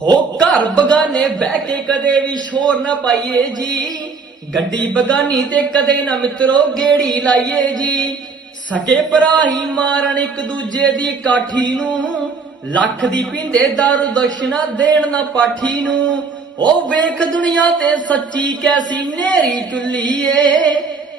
ਹੋ ਘਰ ਬਗਾਨੇ ਬਹਿ ਕੇ ਕਦੇ ਵੀ ਸ਼ੋਰ ਨਾ ਪਾਈਏ ਜੀ। ਗੱਡੀ ਬਗਾਨੀ ਤੇ ਕਦੇ ਨਾ ਮਿੱਤਰੋ ਗੇੜੀ ਲਾਈਏ ਜੀ। ਸਕੇ ਭਰਾ ਹੀ ਮਾਰਨ ਇੱਕ ਦੂਜੇ ਦੀ ਕਾਠੀ ਨੂੰ, ਲੱਖ ਦੀ ਪੀਂਦੇ ਦਾਰੂ ਦਕਸ਼ਨਾ ਦੇਣ ਨਾ ਪਾਠੀ ਨੂੰ। ਉਹ ਵੇਖ ਦੁਨੀਆ ਤੇ ਸੱਚੀ ਕੈਸੀ ਨੇਰੀ ਚੁੱਲੀ ਏ,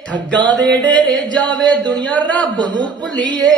ਠੱਗਾਂ ਦੇ ਡੇਰੇ ਜਾਵੇ ਦੁਨੀਆ ਰੱਬ ਨੂੰ ਭੁੱਲੀਏ।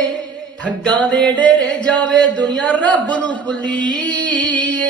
ਠੱਗਾਂ ਦੇ ਡੇਰੇ ਜਾਵੇ ਦੁਨੀਆ ਰੱਬ ਨੂੰ ਭੁੱਲੀਏ।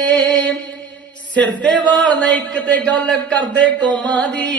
ਸਿਰ ਤੇ ਵਾਲ ਨਾ ਇੱਕ ਤੇ ਗੱਲ ਕਰਦੇ ਕੌਮਾਂ ਦੀ,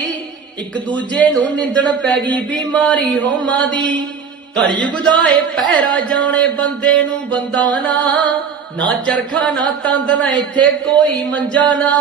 ਇੱਕ ਦੂਜੇ ਨੂੰ ਨਿੰਦਣ ਪੈ ਗਈ ਬਿਮਾਰੀ ਹੋਮਾਂ ਦੀ। ਕਲਯੁਗ ਦਾ ਏ ਪਹਿਰਾ ਜਾਣੇ ਬੰਦੇ ਨੂੰ ਬੰਦਾ ਨਾ ਚਰਖਾ ਨਾ ਤੰਦ ਨਾ ਇੱਥੇ ਕੋਈ ਮੰਜਾ ਨਾ।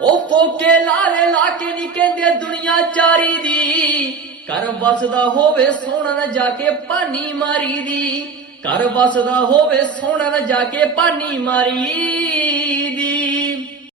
ਉਹ ਫੋਕੇ ਲਾਰੇ ਲਾ ਕੇ ਨਹੀਂ ਕਹਿੰਦੇ ਦੁਨੀਆ ਚਾਰੀ ਦੀ, ਘਰ ਵਸਦਾ ਹੋਵੇ ਸੋਹਣਾ ਨਾ ਜਾ ਕੇ ਪਾਨੀ ਮਾਰੀ ਦੀ। ਘਰ ਵਸਦਾ ਹੋਵੇ ਸੋਹਣਾ ਨਾ ਜਾ ਕੇ ਪਾਨੀ ਮਾਰੀ